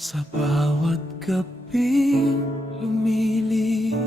Sa bawat gabi lumilipas,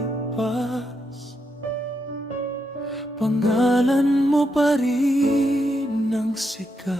pangalan mo pa rin ang sikat.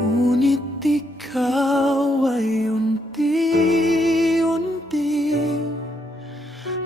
Ngunit ikaw ay unti-unting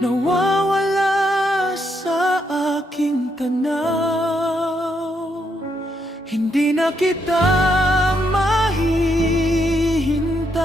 nawawala sa aking tanaw. Hindi na kita mahihintay,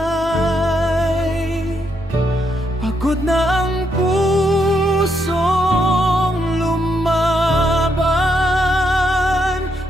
pagod na ang pusong lumaban.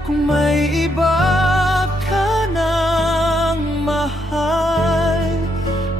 Kung may iba ka ng mahal,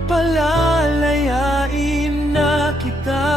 palalayain na kita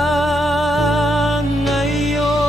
ngayon.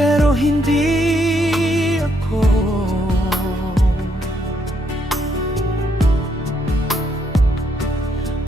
Pero hindi ako.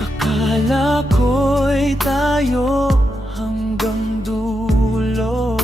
Akala ko'y tayo hanggang dulo,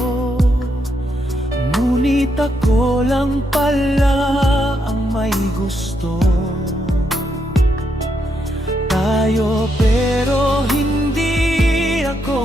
ngunit ako lang pala ang may gusto tayo. Pero hindi ako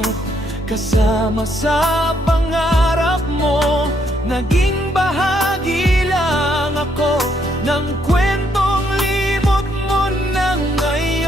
kasama sa pangarap mo. Naging bahagi lang ako ng kwentong limot mo na ngayon.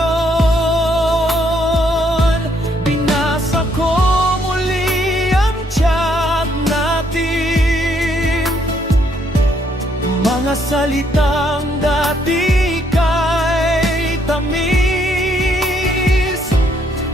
Binasa ko muli ang chat natin, mga salitang dati kay tamis.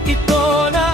Ito na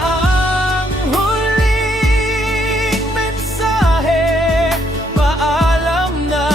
ang huling mensahe, paalam na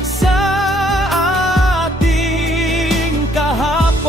sa ating kahapon.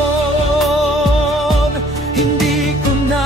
Hindi ko na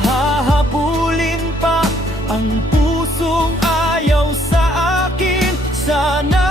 hahabulin pa ang pusong ayaw sa akin. Sana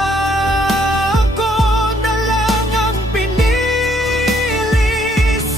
ako na lang ang pinili,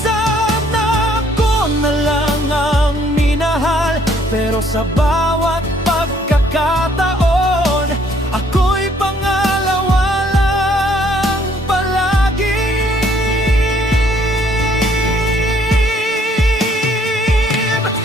sana ako na lang ang minahal. Pero sa bawat pagkakataon, ako'y pangalawa lang palagi.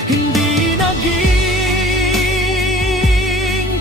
Hindi naging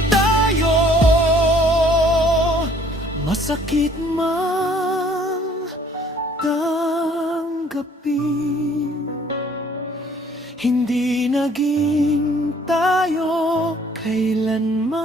tayo, masakit man tanggapin. Hindi naging tayo kailanman.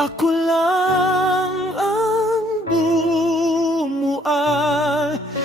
Ako lang ang bumuo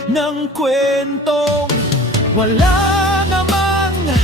ng kwentong wala namang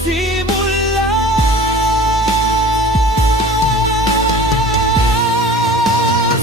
simula.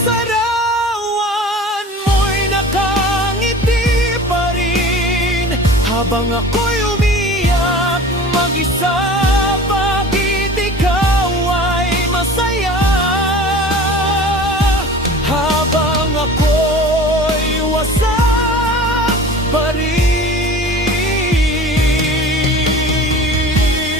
Sarawan mo'y nakangiti pa rin habang ako'y umiyak mag-isa. Bakit ikaw ay masaya habang ako'y wasak pa rin?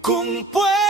Kung pwede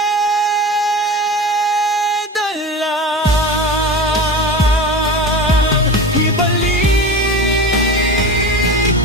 lang ibalik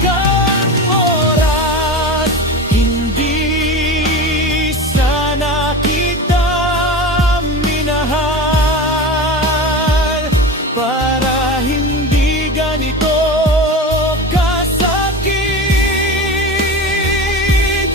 ang oras, hindi sana kita minahal, para hindi ganito kasakit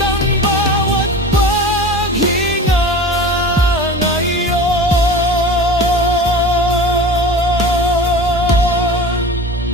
ang bawat paghinga ngayon.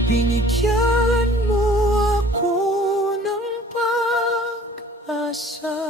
Binigyan mo ako ng pag-asa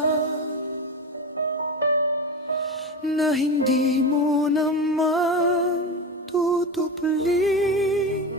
na hindi mo naman tutuplin.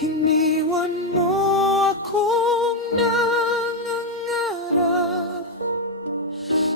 Iniwan mo akong nangangarap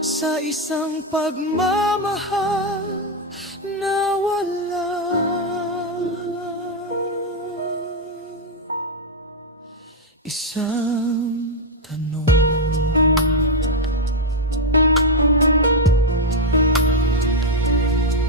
sa isang pagmamahal na wala. Isang tanong.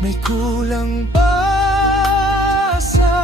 may kulang pa sa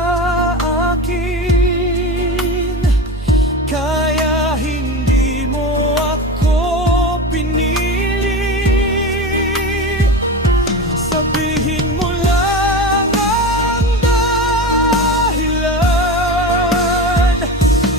akin, kaya hindi mo ako pinili. Sabihin mo lang ang dahilan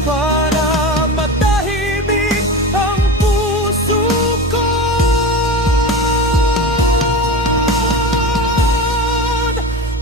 para matahimik ang puso ko.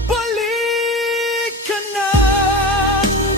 Balik ka na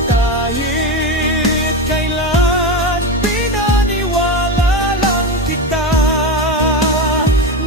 kahit kailan, pinaniwala lang kita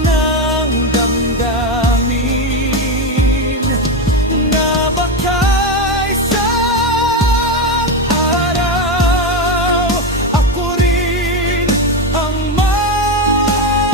ng damdamin na baka isang araw ako rin ang mamahalin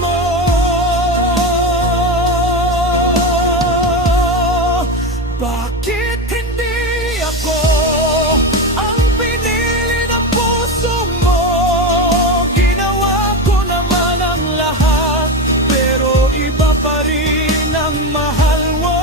mo. Bakit hindi ako ang pinili ng puso mo? Ginawa ko naman ang lahat, pero iba pa rin ang mahal mo.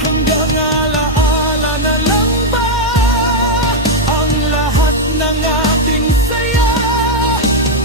Hanggang alaala na lang ba ang lahat ng ating saya?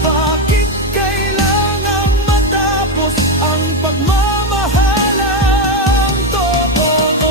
Bakit kailangang matapos ang pagmamahalang totoo?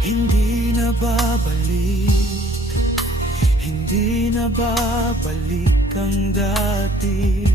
Hindi na babalik, hindi na babalik ang dati.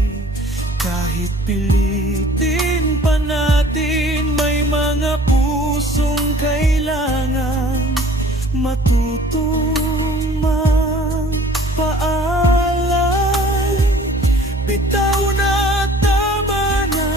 Kahit pilitin pa natin, may mga pusong kailangan matutong magpaalam. Bitaw na, tama na,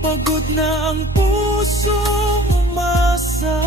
pagod na ang pusong umasa.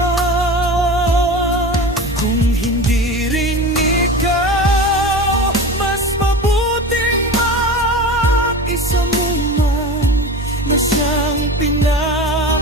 Kung hindi rin ikaw, mas mabuting mag-isa mo man na siyang pinag